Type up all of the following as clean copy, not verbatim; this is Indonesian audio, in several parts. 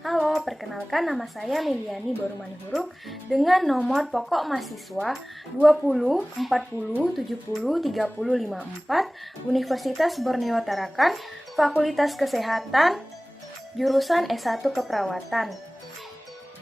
Halo, perkenalkan nama saya Miliani Borumani Huruk dengan nomor pokok mahasiswa 20 40 70 30 54 Universitas Borneo Tarakan, Fakultas Kesehatan, jurusan S1 Keperawatan.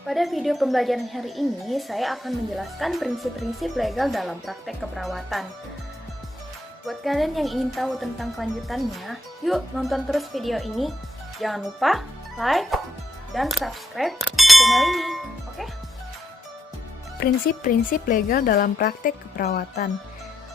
Pada video pembelajaran hari ini, saya akan menjelaskan prinsip-prinsip legal dalam praktek keperawatan. Buat kalian yang ingin tahu tentang kelanjutannya, yuk nonton terus video ini. Jangan lupa like dan subscribe channel ini, oke? Prinsip-prinsip legal dalam praktek keperawatan,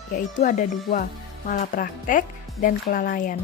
yaitu ada dua, malapraktek dan kelalaian.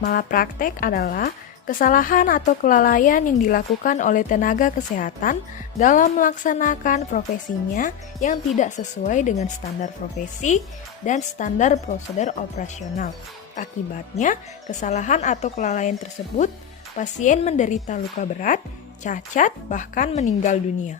Malapraktek adalah kesalahan atau kelalaian yang dilakukan oleh tenaga kesehatan dalam melaksanakan profesinya yang tidak sesuai dengan standar profesi dan standar prosedur operasional. Akibatnya, kesalahan atau kelalaian tersebut pasien menderita luka berat, cacat, bahkan meninggal dunia.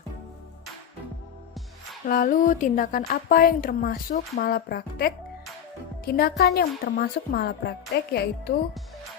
Lalu, tindakan apa yang termasuk malapraktek? Tindakan yang termasuk malapraktek yaitu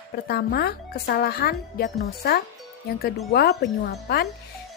pertama, kesalahan diagnosa, yang kedua, penyuapan,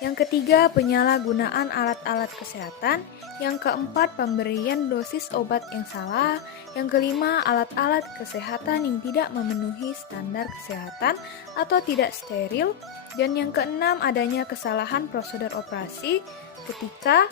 yang ketiga, penyalahgunaan alat-alat kesehatan, yang keempat, pemberian dosis obat yang salah, yang kelima, alat-alat kesehatan yang tidak memenuhi standar kesehatan atau tidak steril, dan yang keenam, adanya kesalahan prosedur operasi ketika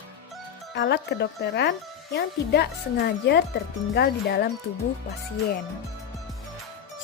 alat kedokteran yang tidak sengaja tertinggal di dalam tubuh pasien.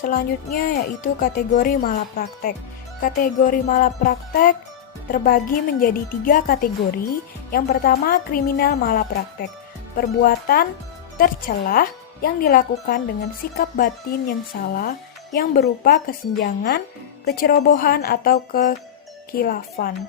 Selanjutnya yaitu kategori malapraktek. Kategori malapraktek terbagi menjadi 3 kategori. Yang pertama, kriminal malapraktek. Perbuatan tercelah yang dilakukan dengan sikap batin yang salah yang berupa kesenjangan, kecerobohan atau kekhilafan.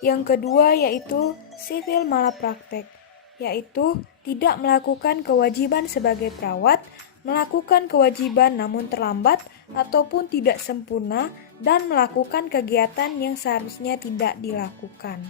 Yang kedua yaitu sivil malapraktek, yaitu tidak melakukan kewajiban sebagai perawat, melakukan kewajiban namun terlambat ataupun tidak sempurna, dan melakukan kegiatan yang seharusnya tidak dilakukan.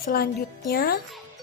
Selanjutnya,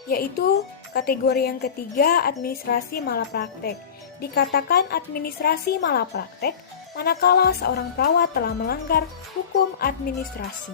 yaitu kategori yang ketiga, administrasi malapraktek. Dikatakan administrasi malapraktek manakala seorang perawat telah melanggar hukum administrasi.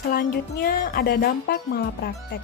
Selanjutnya, ada dampak malapraktek.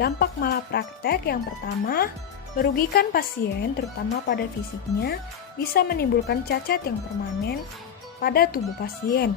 Dampak malapraktek yang pertama, merugikan pasien terutama pada fisiknya, bisa menimbulkan cacat yang permanen pada tubuh pasien.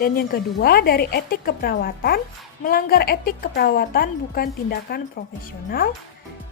Dan yang kedua, dari etik keperawatan, melanggar etik keperawatan bukan tindakan profesional.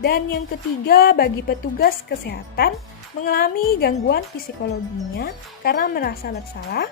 Dan yang ketiga, bagi petugas kesehatan, mengalami gangguan psikologinya karena merasa bersalah.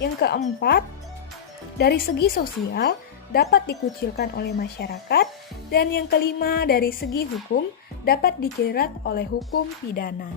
Yang keempat, dari segi sosial, dapat dikucilkan oleh masyarakat. Dan yang kelima, dari segi hukum, dapat dijerat oleh hukum pidana.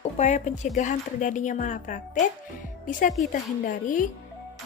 Upaya pencegahan terjadinya malapraktek bisa kita hindari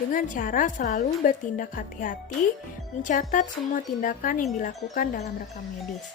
dengan cara selalu bertindak hati-hati, mencatat semua tindakan yang dilakukan dalam rekam medis.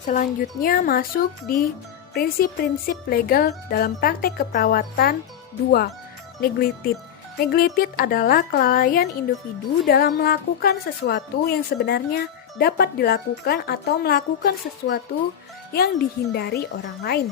Selanjutnya masuk di prinsip-prinsip legal dalam praktek keperawatan 2. Negligence. Negligence adalah kelalaian individu dalam melakukan sesuatu yang sebenarnya dapat dilakukan atau melakukan sesuatu yang dihindari orang lain.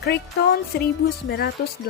Crichton 1986.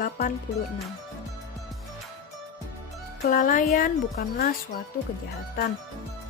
Kelalaian bukanlah suatu kejahatan.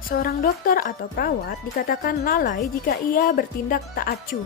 Seorang dokter atau perawat dikatakan lalai jika ia bertindak tak acuh,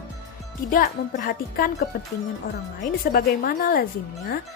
tidak memperhatikan kepentingan orang lain sebagaimana lazimnya.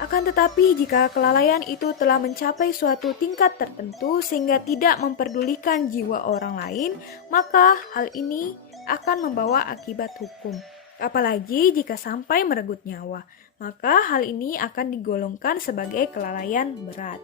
Akan tetapi jika kelalaian itu telah mencapai suatu tingkat tertentu sehingga tidak memperdulikan jiwa orang lain, maka hal ini akan membawa akibat hukum. Apalagi jika sampai merenggut nyawa, maka hal ini akan digolongkan sebagai kelalaian berat.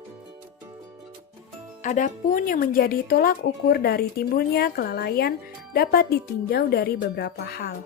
Adapun yang menjadi tolak ukur dari timbulnya kelalaian dapat ditinjau dari beberapa hal.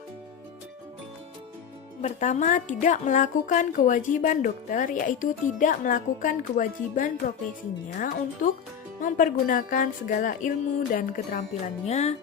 Pertama, tidak melakukan kewajiban dokter, yaitu tidak melakukan kewajiban profesinya untuk mempergunakan segala ilmu dan keterampilannya.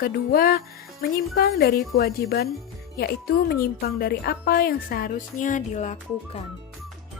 Kedua, menyimpang dari kewajiban, yaitu menyimpang dari apa yang seharusnya dilakukan.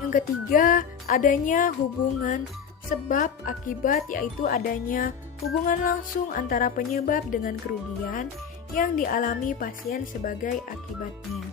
Yang ketiga, adanya hubungan sebab akibat, yaitu adanya hubungan langsung antara penyebab dengan kerugian yang dialami pasien sebagai akibatnya.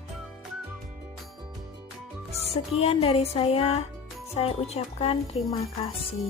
Sekian dari saya ucapkan terima kasih.